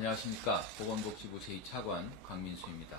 안녕하십니까. 보건복지부 제2차관 강민수입니다.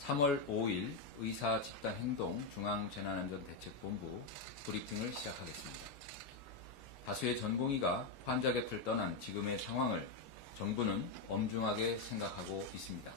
3월 5일 의사 집단행동 중앙재난안전대책본부 브리핑을 시작하겠습니다. 다수의 전공의가 환자 곁을 떠난 지금의 상황을 정부는 엄중하게 생각하고 있습니다.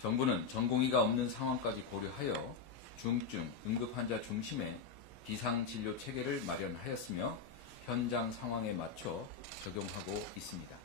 정부는 전공의가 없는 상황까지 고려하여 중증, 응급환자 중심의 비상진료 체계를 마련하였으며 현장 상황에 맞춰 적용하고 있습니다.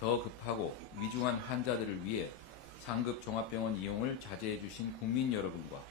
더 급하고 위중한 환자들을 위해 상급 종합병원 이용을 자제해 주신 국민 여러분과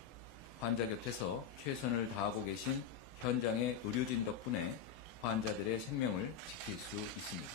환자 곁에서 최선을 다하고 계신 현장의 의료진 덕분에 환자들의 생명을 지킬 수 있습니다.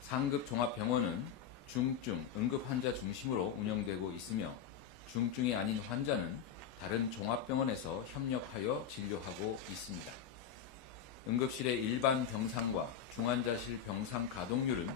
상급 종합병원은 중증, 응급환자 중심으로 운영되고 있으며 중증이 아닌 환자는 다른 종합병원에서 협력하여 진료하고 있습니다. 응급실의 일반 병상과 중환자실 병상 가동률은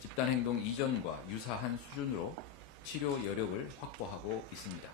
집단행동 이전과 유사한 수준으로 치료 여력을 확보하고 있습니다.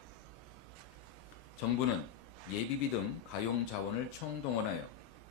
정부는 예비비 등 가용 자원을 총동원하여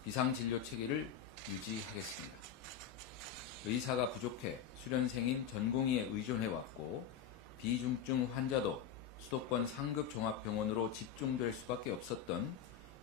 비상진료 체계를 유지하겠습니다. 의사가 부족해 수련생인 전공의에 의존해왔고 비중증 환자도 수도권 상급 종합병원으로 집중될 수밖에 없었던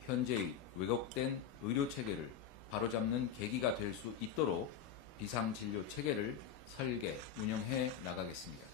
현재의 왜곡된 의료체계를 바로잡는 계기가 될 수 있도록 비상진료 체계를 설계, 운영해 나가겠습니다.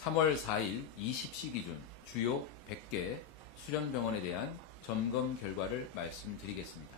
3월 4일 20시 기준 주요 100개 수련병원에 대한 점검 결과를 말씀드리겠습니다.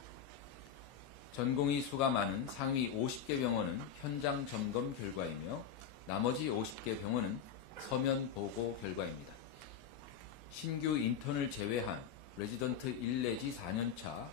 전공의 수가 많은 상위 50개 병원은 현장 점검 결과이며 나머지 50개 병원은 서면 보고 결과입니다. 신규 인턴을 제외한 레지던트 1 내지 4년차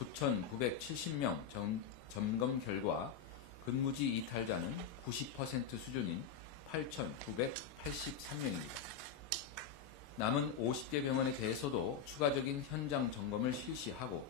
9,970명 점검 결과 근무지 이탈자는 90% 수준인 8,983명입니다. 남은 50개 병원에 대해서도 추가적인 현장 점검을 실시하고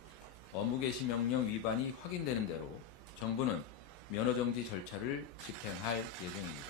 업무 개시 명령 위반이 확인되는 대로 정부는 면허정지 절차를 집행할 예정입니다.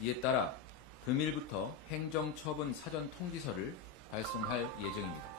이에 따라 금일부터 행정처분 사전 통지서를 발송할 예정입니다.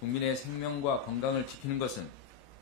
국민의 생명과 건강을 지키는 것은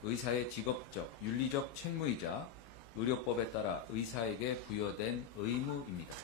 의사의 직업적, 윤리적 책무이자 의료법에 따라 의사에게 부여된 의무입니다.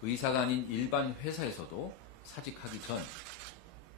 의사가 아닌 일반 회사에서도 사직하기 전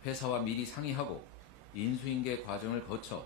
회사와 미리 상의하고 인수인계 과정을 거쳐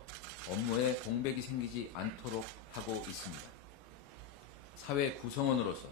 업무에 공백이 생기지 않도록 하고 있습니다. 사회 구성원으로서,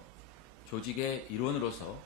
조직의 일원으로서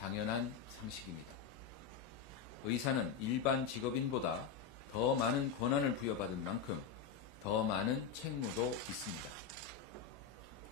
당연한 상식입니다. 의사는 일반 직업인보다 더 많은 권한을 부여받은 만큼 더 많은 책무도 있습니다.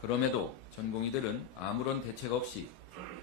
그럼에도 전공의들은 아무런 대책 없이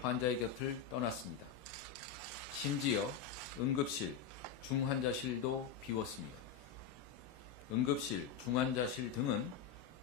환자의 곁을 떠났습니다. 심지어 응급실, 중환자실도 비웠습니다. 응급실, 중환자실 등은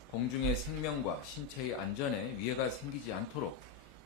공중의 생명과 신체의 안전에 위해가 생기지 않도록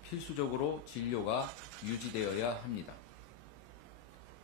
필수적으로 진료가 유지되어야 합니다.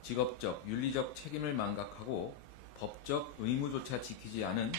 직업적, 윤리적 책임을 망각하고 법적 의무조차 지키지 않은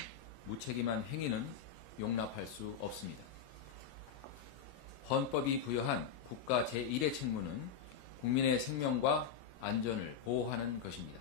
무책임한 행위는 용납할 수 없습니다. 헌법이 부여한 국가 제1의 책무는 국민의 생명과 안전을 보호하는 것입니다.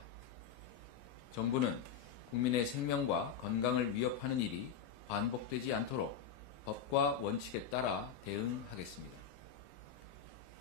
정부는 국민의 생명과 건강을 위협하는 일이 반복되지 않도록 법과 원칙에 따라 대응하겠습니다.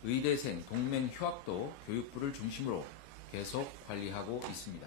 의대생 동맹 휴학도 교육부를 중심으로 계속 관리하고 있습니다.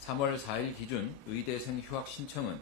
3월 4일 기준 의대생 휴학 신청은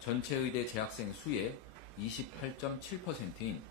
전체 의대 재학생 수의 28.7%인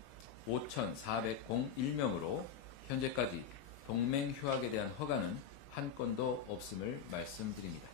5,401명으로 현재까지 동맹 휴학에 대한 허가는 한 건도 없음을 말씀드립니다.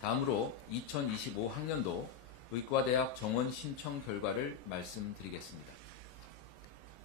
다음으로 2025학년도 의과대학 정원 신청 결과를 말씀드리겠습니다.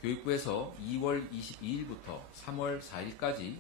교육부에서 2월 22일부터 3월 4일까지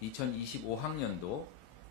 2025학년도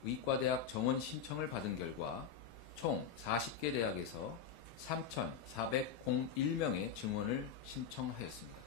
의과대학 정원 신청을 받은 결과 총 40개 대학에서 3,401명의 증원을 신청하였습니다.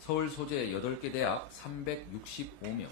서울 소재 8개 대학 365명,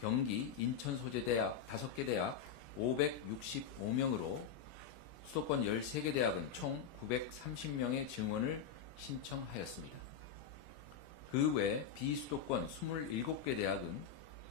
경기, 인천 소재 대학 5개 대학 565명으로 수도권 13개 대학은 총 930명의 증원을 신청하였습니다. 그 외 비수도권 27개 대학은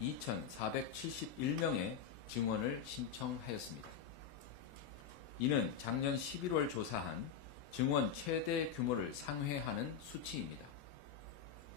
2,471명의 증원을 신청하였습니다. 이는 작년 11월 조사한 증원 최대 규모를 상회하는 수치입니다.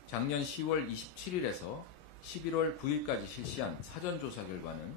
작년 10월 27일에서 11월 9일까지 실시한 사전조사 결과는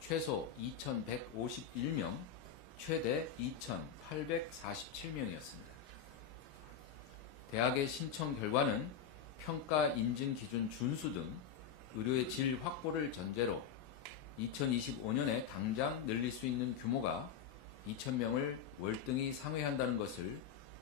최소 2,151명, 최대 2,847명이었습니다. 대학의 신청 결과는 평가 인증 기준 준수 등 의료의 질 확보를 전제로 2025년에 당장 늘릴 수 있는 규모가 2,000명을 월등히 상회한다는 것을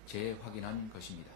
재확인한 것입니다.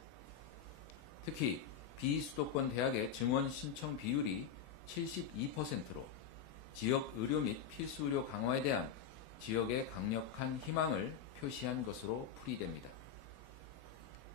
특히 비수도권 대학의 증원 신청 비율이 72%로 지역 의료 및 필수 의료 강화에 대한 지역의 강력한 희망을 표시한 것으로 풀이됩니다.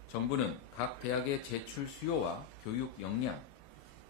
정부는 각 대학의 제출 수요와 교육 역량,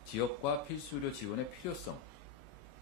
지역과 필수 의료 지원의 필요성,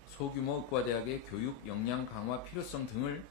소규모 의과대학의 교육 역량 강화 필요성 등을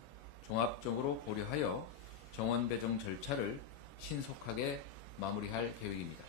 종합적으로 고려하여 정원 배정 절차를 신속하게 마무리할 계획입니다.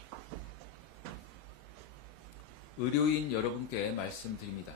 의료인 여러분께 말씀드립니다.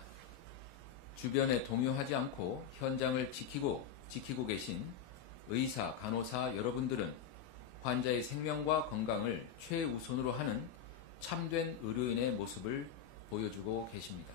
주변에 동요하지 않고 현장을 지키고 계신 의사, 간호사 여러분들은 환자의 생명과 건강을 최우선으로 하는 참된 의료인의 모습을 보여주고 계십니다.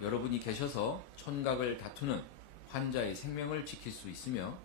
여러분이 계셔서 촌각을 다투는 환자의 생명을 지킬 수 있으며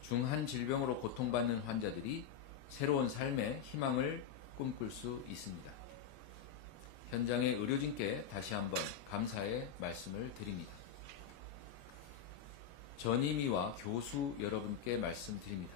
중한 질병으로 고통받는 환자들이 새로운 삶의 희망을 꿈꿀 수 있습니다. 현장의 의료진께 다시 한번 감사의 말씀을 드립니다. 전임의와 교수 여러분께 말씀드립니다.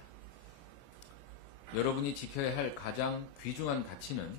여러분이 지켜야 할 가장 귀중한 가치는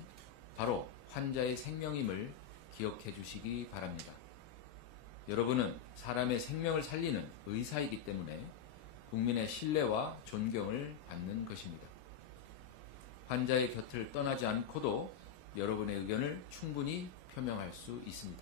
바로 환자의 생명임을 기억해 주시기 바랍니다. 여러분은 사람의 생명을 살리는 의사이기 때문에 국민의 신뢰와 존경을 받는 것입니다. 환자의 곁을 떠나지 않고도 여러분의 의견을 충분히 표명할 수 있습니다.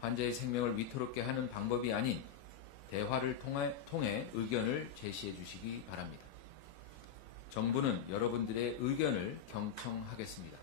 환자의 생명을 위태롭게 하는 방법이 아닌 대화를 통해 의견을 제시해 주시기 바랍니다. 정부는 여러분들의 의견을 경청하겠습니다.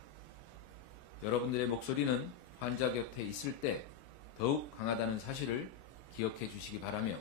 여러분들의 목소리는 환자 곁에 있을 때 더욱 강하다는 사실을 기억해 주시기 바라며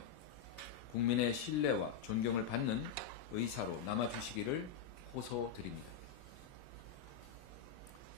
국민의 신뢰와 존경을 받는 의사로 남아주시기를 호소드립니다.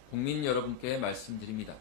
국민 여러분께 말씀드립니다.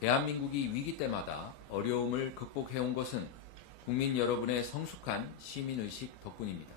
대한민국이 위기 때마다 어려움을 극복해온 것은 국민 여러분의 성숙한 시민의식 덕분입니다.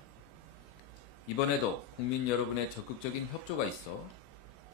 이번에도 국민 여러분의 적극적인 협조가 있어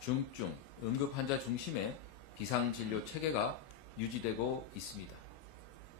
중증, 응급환자 중심의 비상진료 체계가 유지되고 있습니다.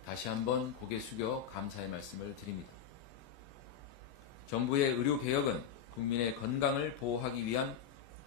다시 한번 고개 숙여 감사의 말씀을 드립니다. 정부의 의료개혁은 국민의 건강을 보호하기 위한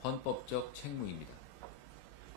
헌법적 책무입니다.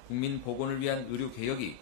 국민 보건을 위한 의료개혁이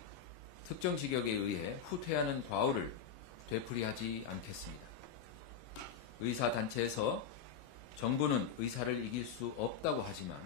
특정 직역에 의해 후퇴하는 과오를 되풀이하지 않겠습니다. 의사단체에서 정부는 의사를 이길 수 없다고 하지만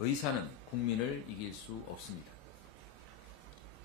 의사는 국민을 이길 수 없습니다.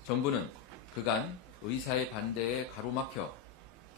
정부는 그간 의사의 반대에 가로막혀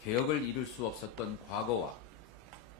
개혁을 이룰 수 없었던 과거와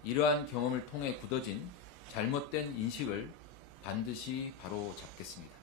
이러한 경험을 통해 굳어진 잘못된 인식을 반드시 바로잡겠습니다.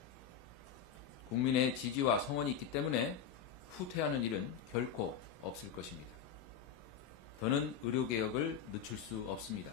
국민의 지지와 성원이 있기 때문에 후퇴하는 일은 결코 없을 것입니다. 더는 의료개혁을 늦출 수 없습니다.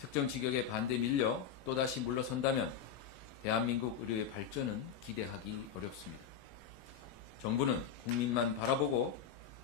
특정 직역에 반대 밀려 또다시 물러선다면 대한민국 의료의 발전은 기대하기 어렵습니다. 정부는 국민만 바라보고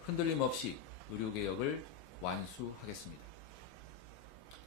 흔들림 없이 의료개혁을 완수하겠습니다.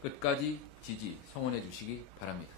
끝까지 지지, 성원해 주시기 바랍니다.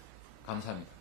감사합니다.